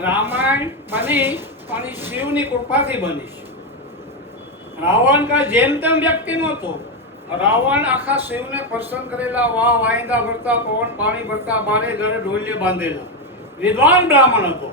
રામાયણ બની પણ એ શિવની કૃપાથી બની છે. રાવણ કઈ જેમ તેમ વ્યક્તિ નહોતો. રાવણ આખા શિવને પસંદ કરેલા, વાહ વાયંદા ભરતા, પવન પાણી ભરતા, બારે ઘરે ઢોલિયે બાંધેલા વિદ્વાન બ્રાહ્મણ હતો.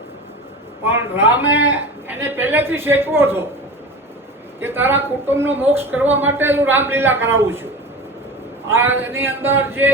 પણ રામે એને પહેલેથી શેકવો હતો કે તારા કુટુંબનો મોક્ષ કરવા માટે હું રામલીલા કરાવું છું. આ એની અંદર જે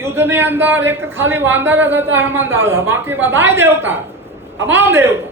યુદ્ધની અંદર એક ખાલી વાંદર જ હતા હનુમાન દાદા, બાકી બધાય દેવતા, તમામ દેવતા,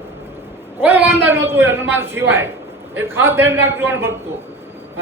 કોઈ વાંદર નહોતું હનુમાન સિવાય. એ ખાસ ધ્યાન રાખજો ભક્તો.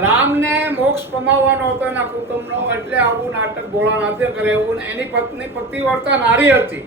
રામને મોક્ષ પમાવવાનો હતો એના કુટુંબનો, એટલે આવું નાટક ભોળાનાથે કરેવું. એની પત્ની પતિવ્રતા નારી હતી.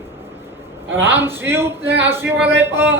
રામ શિવને આશીર્વાદ આપ્યા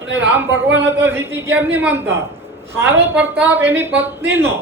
અને રામ ભગવાન હતા, સીતી કેમ નહીં માનતા? સારો પ્રતાપ એની પત્નીનો,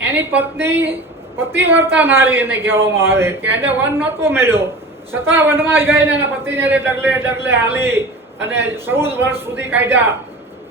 એની પત્ની પતિવ્રતા નારી એને કહેવામાં આવે કે એને વન નહોતો મળ્યો, છતાં વનમાં ગઈને એના પતિને ડગલે ડગલે હાલી અને 14 વર્ષ સુધી કાઢ્યા.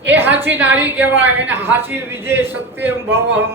એ હાચી નારી કહેવાય. એને હાચી વિજય સત્યમ ભવમ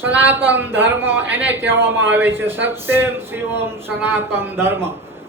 સનાતન ધર્મ એને કહેવામાં આવે છે. સત્યમ શિવમ સનાતન ધર્મ.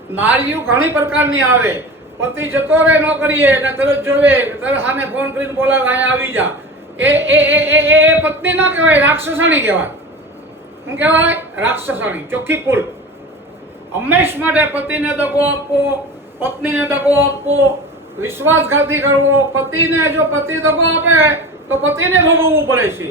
નારીઓ ઘણી પ્રકારની આવે. પતિ જતો રહે નોકરીએ અને તરત જોવે, તરત સામે ફોન કરીને બોલાવે અહીંયા આવી જા. એ પત્ની ન કહેવાય, રાક્ષસાણી કહેવાય. શું કહેવાય? રાક્ષસાણી, ચોખ્ખી કુલ. હંમેશ માટે પતિને દગો આપવો, પત્નીને દગો આપવો, વિશ્વાસઘાતી કરવો. પતિને જો પતિ દગો આપે તો પતિને ભોગવવું પડે છે.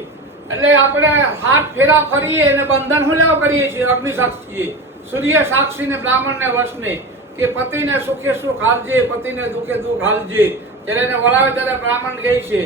એટલે આપણે હાથ ફેરા ફરીએ અને બંધન હું લેવા કરીએ છીએ અગ્નિ સાક્ષીએ, સૂર્ય સાક્ષીને, બ્રાહ્મણને વશને, કે પતિને સુખે સુખ હાલજે, પતિને દુઃખે દુઃખ હાલજે. જ્યારે એને વળાવે ત્યારે બ્રાહ્મણ કહે છે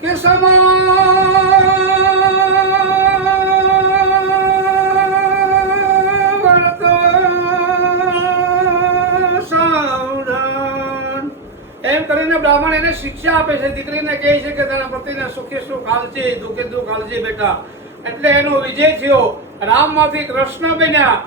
કે એમ કરીને બ્રાહ્મણ એને શિક્ષા આપે છે. દીકરીને કહે છે કે તારા પતિને સુખે સુખ હાલજે, દુઃખે દુઃખ હાલજે બેટા. એટલે એનો વિજય થયો. રામમાંથી કૃષ્ણ બન્યા,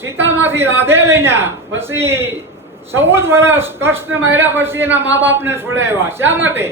સીતામાંથી રાધે બન્યા. પછી 14 વર્ષ કૃષ્ણ માર્યા પછી એના મા બાપને છોડાવ્યા. શા માટે?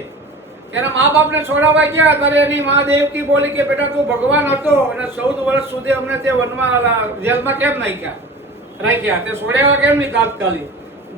એના મા બાપને છોડાવવા ગયા ત્યારે એની મા દેવકી બોલી કે બેટા તું ભગવાન હતો અને 14 વર્ષ સુધી અમને તે વનમાં જેલમાં કેમ રાખ્યા? તે છોડાવ્યા કેમ નહીં તાત્કાલિક?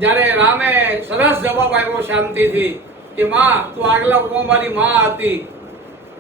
જ્યારે રામે સરસ જવાબ આપ્યો શાંતિથી કે માં તું આગલા મારી માં હતી,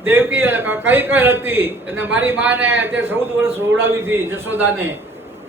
દેવકી કઈ હતી, અને મારી માને તે 14 વર્ષ રોવડાવી હતી જશોદાને.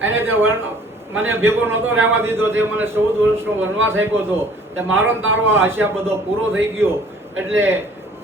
એને તે મને ભેગો નહોતો રહેવા દીધો, તે મને 14 વર્ષનો વનવાસ આપ્યો હતો. તે મારો તારો આશા બધો પૂરો થઈ ગયો. એટલે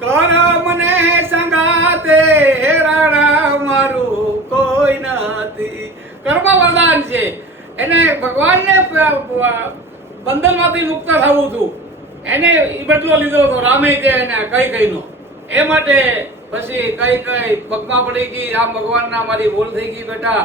કર મને સંગાતે રાણા મારું કોઈ નથી. કર્મ વરદાન છે. એને ભગવાનને બંધનમાંથી મુક્ત થવું હતું. એને બદલો લીધો હતો રામે તે એને કઈ એ માટે પછી કઈ પગમાં પડી ગઈ. રામ ભગવાનના મારી ભૂલ થઈ ગઈ બેટા.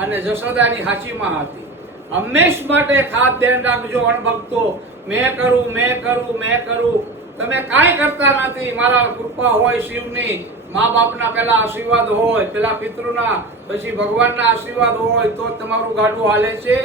અને જશોદાની હાચીમાં હતી. હંમેશ માટે ખાસ ધ્યાન રાખજો અણભક્તો. મેં કરું. તમે કાંઈ કરતા નથી. મારા કૃપા હોય શિવની, મા બાપના પેલા આશીર્વાદ હોય, પેલા પિતૃના, પછી ભગવાનના આશીર્વાદ હોય તો તમારું ગાડું હાલે છે.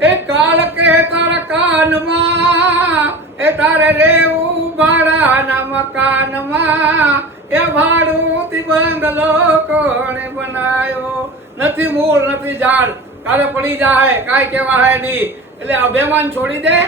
એ કાલ કે તારા કાનમાં, એ તારે રેવું ભાડાના મકાનમાં, એ ભાડું બંગલો કોણે બનાયો? નથી મૂળ નથી ઝાડ, કાલે પડી જાય, કાંઈ કહેવાય નહીં. એટલે અભિમાન છોડી દે.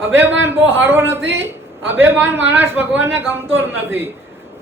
અભિમાન બહુ સારો નથી. અભિમાન માણસ ભગવાનને ગમતો જ નથી.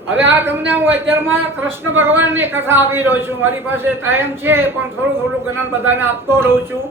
હવે આ તમને હું અત્યારમાં કૃષ્ણ ભગવાનની કથા આપી રહ્યો છું. મારી પાસે ટાઈમ છે પણ થોડું જ્ઞાન બધાને આપતો રહું છું.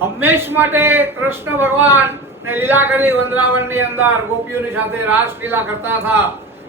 હંમેશ માટે કૃષ્ણ ભગવાન ને લીલા કરી વૃંદાવનની અંદર ગોપીઓની સાથે રાસ લીલા કરતા હતા.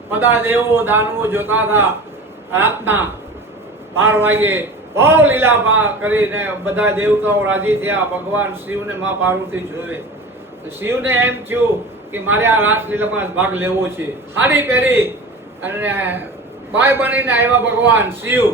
બધા દેવો દાનવો જોતા હતા. રાતના 12 વાગે બહુ લીલા કરીને બધા દેવતાઓ રાજી થયા. ભગવાન શિવને મા પાર્વતી જોવે. શિવને એમ થયું કે મારે આ રાસલીલામાં ભાગ લેવો છે. સાડી પહેરી અને બાય બનીને આવ્યા ભગવાન શિવ.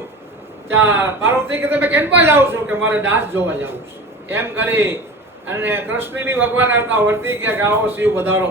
પાર્વતી કે તમે કેમ જાઓ છો? કે મારે ડાન્સ જોવા જવું છે. એમ કરી અને કૃષ્ણની ભગવાન આવતા વર્તી ગયા કે આવો શિવ પધારો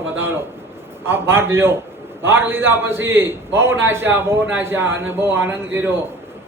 આપ ભાગ લ્યો. ભાગ લીધા પછી બહુ નાચ્યા અને બહુ આનંદ કર્યો.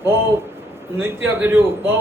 બહુ નૃત્ય કર્યું. બહુ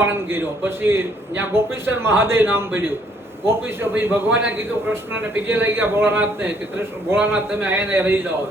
આનંદ કર્યો. પછી ત્યાં ગોપીશ્વર મહાદેવ નામ પડ્યું. ગોપીશ્વર પછી ભગવાને કીધું કૃષ્ણને પીછે લઈ ગયા ભોળાનાથને કે કૃષ્ણ ભોળાનાથ તમે અહીંયા રહી જાઓ.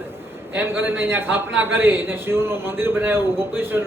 એમ કરીને અહીંયા સ્થાપના કરી અને શિવનું મંદિર બનાવ્યું ગોપીશ્વર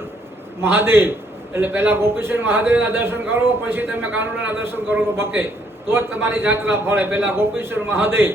મહાદેવ. એટલે પહેલા ગોપીશ્વર મહાદેવના દર્શન કરો, પછી તમે કાનુડાના દર્શન કરો તો બકે. તો જ તમારી જાત્રા ફળે. પહેલા ગોપીશ્વર મહાદેવ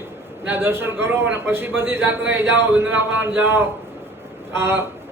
ના દર્શન કરો અને પછી બધી જાત્રાએ જાઓ, વૃંદાવન જાઓ,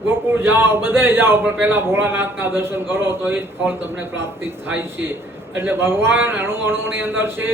ગોકુળ જાઓ, બધે જાઓ, પણ પહેલા ભોળાનાથના દર્શન કરો તો એ જ ફળ તમને પ્રાપ્તિ થાય છે. એટલે ભગવાન અણુ અણુની અંદર છે.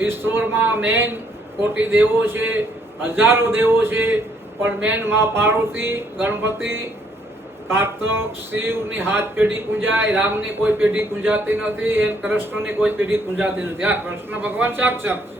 ઈશ્વરમાં મેન કોટી દેવો છે, હજારો દેવો છે, પણ મેન માં પાર્વતી, ગણપતિ, કાર્તક, શિવની હાથ પેઢી પૂંજાય, રામની કોઈ પેઢી પૂંજાતી નથી, એમ કૃષ્ણની કોઈ પેઢી પૂંજાતી નથી. આ કૃષ્ણ ભગવાન સાક્ષાત છે.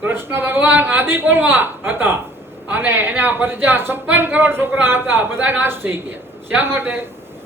કૃષ્ણ ભગવાન આદિ કોણમાં હતા અને એના પ્રજા 56 કરોડ છોકરા હતા, બધા નાશ થઈ ગયા. શા માટે?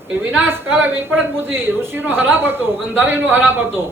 એ વિનાશ કાળે વિપરીત બુદ્ધિ, ઋષિનો હરાપ હતો, ગંધારીનો હરાપ હતો,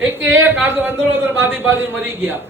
એક અંદરો અંદર બાધી મરી ગયા.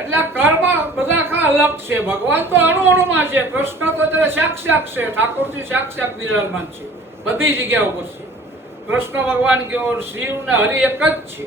એટલે કર્મ બધા આખા અલગ છે. ભગવાન તો અણુ અણુમાં છે, કૃષ્ણ તો ત્યારે સાક્ષાત છે, ઠાકોરજી સાક્ષાત બિરાજમાન છે, બધી જગ્યા ઉપર છે. કૃષ્ણ ભગવાન કયો, શિવ ને હરિ એક જ છે,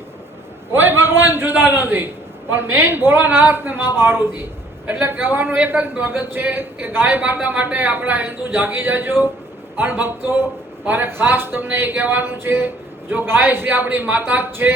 કોઈ ભગવાન જુદા નથી, પણ મેન ભોળાનાથ ને માં પાર્વતી. એટલે કહેવાનું એક જ વખત છે કે ગાય માતા માટે આપણા હિન્દુ જાગી જજો. અણભક્તો મારે ખાસ તમને એ કહેવાનું છે, જો ગાય છે આપણી માતા જ છે,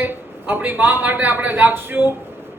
આપણી મા માટે આપણે જાગશું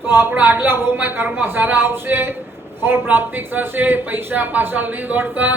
તો આપણા આગલા ભાવમાં કર્મ સારા આવશે, ફળ પ્રાપ્તિ થશે. પૈસા પાછળ નહીં દોડતા.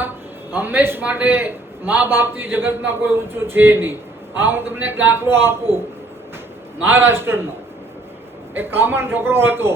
હંમેશ માટે મા બાપથી જગતમાં કોઈ ઊંચું છે નહીં. આ હું તમને એક દાખલો આપું. મહારાષ્ટ્રનો એક કામણ છોકરો હતો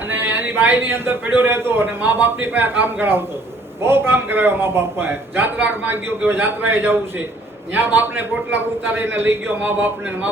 અને એની બાઈની અંદર પડ્યો રહેતો અને મા બાપની પાસે કામ કરાવતો હતો. બહુ કામ કરાવ્યો મા બાપ પાસે. જાત્રામાં ગયો કે જાત્રાએ જવું છે, ત્યાં બાપને પોટલા ઉતારીને લઈ ગયો મા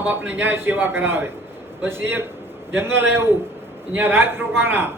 બાપને ન્યાય સેવા કરાવે. પછી એક જંગલ એવું, ત્યાં રાત રોકાણા.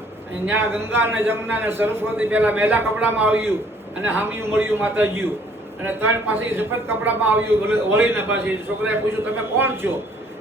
ત્યાં ગંગા ને જમુના ને સરસ્વતી પેલા મેલા કપડામાં આવ્યું અને હામિયું મળ્યું માતાજીયું, અને ત્રણ પાછી સફેદ કપડામાં આવ્યું વળીને. પાછી છોકરાએ પૂછ્યું, તમે કોણ છો?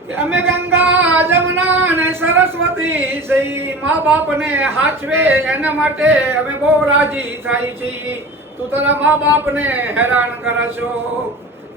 કે અમે ગંગા જમુના અને સરસ્વતી સહી, મા બાપને હાચવે એના માટે અમે બહુ રાજી થાય છીએ, તું તારા મા બાપને હેરાન કરે છો.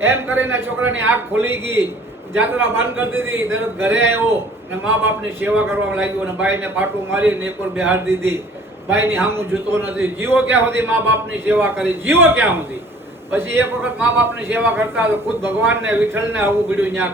એમ કરીને છોકરાની આંખ ખુલી ગઈ. જાત્રા બંધ કરી દીધી. તરત ઘરે આવ્યો અને મા બાપની સેવા કરવા લાગ્યો અને બાઈને પાટું મારીને એક બેહાર દીધી. બાઈની સામું જોતો નથી. જીવો ક્યાં સુધી મા બાપની સેવા કરી, જીવો ક્યાં સુધી. પછી એક વખત મા બાપની સેવા કરતા તો ખુદ ભગવાનને વિઠ્ઠલને આવવું પડ્યું. ત્યાં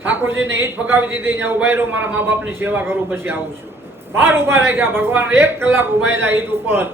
ઠાકોરજીને ઈટ ફગાવી દીધી. ત્યાં ઉભા રહ્યો, મારા મા બાપની સેવા કરું પછી આવું છું. બહાર ઉભા રહી ગયા. ભગવાન 1 કલાક ઉભા રહ્યા ઈટ ઉપર,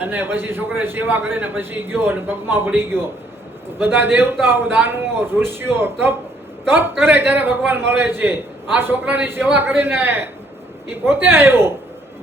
અને પછી છોકરાએ સેવા કરીને પછી ગયો અને પગમાં પડી ગયો. બધા દેવતાઓ, દાનવો, ઋષિઓ તપ કરે ત્યારે ભગવાન મળે છે. આ છોકરાની સેવા કરીને એ પોતે આવ્યો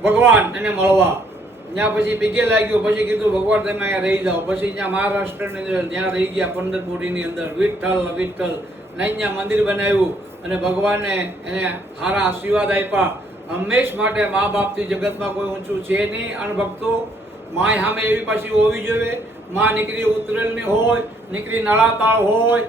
ભગવાન એને મળવા. ત્યાં પછી પીગે લાગ્યો. પછી કીધું ભગવાન તમે અહીંયા રહી જાઓ. પછી ત્યાં મહારાષ્ટ્રની અંદર ત્યાં રહી ગયા. પંઢરપુરીની અંદર વિઠ્ઠલ ત્યાં મંદિર બનાવ્યું અને ભગવાને એને સારા આશીર્વાદ આપ્યા. હંમેશ માટે મા બાપથી જગતમાં કોઈ ઊંચું છે નહીં. અણભક્તો માય સામે એવી પાછી હોવી જોઈએ. માં નીકળી ઉતરેલની હોય, નીકળી નળાતાળ હોય,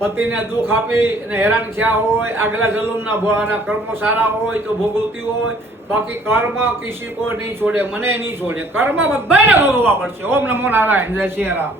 પતિને દુઃખ આપી અને હેરાન થયા હોય, આગલા જન્મના કર્મો સારા હોય તો ભોગવતી હોય. બાકી કર્મ કિસી કોઈ નહીં છોડે, મને નહીં છોડે. કર્મ બધાને ભોગવવા પડશે. ઓમ નમો નારાયણ. જય શ્રી રામ.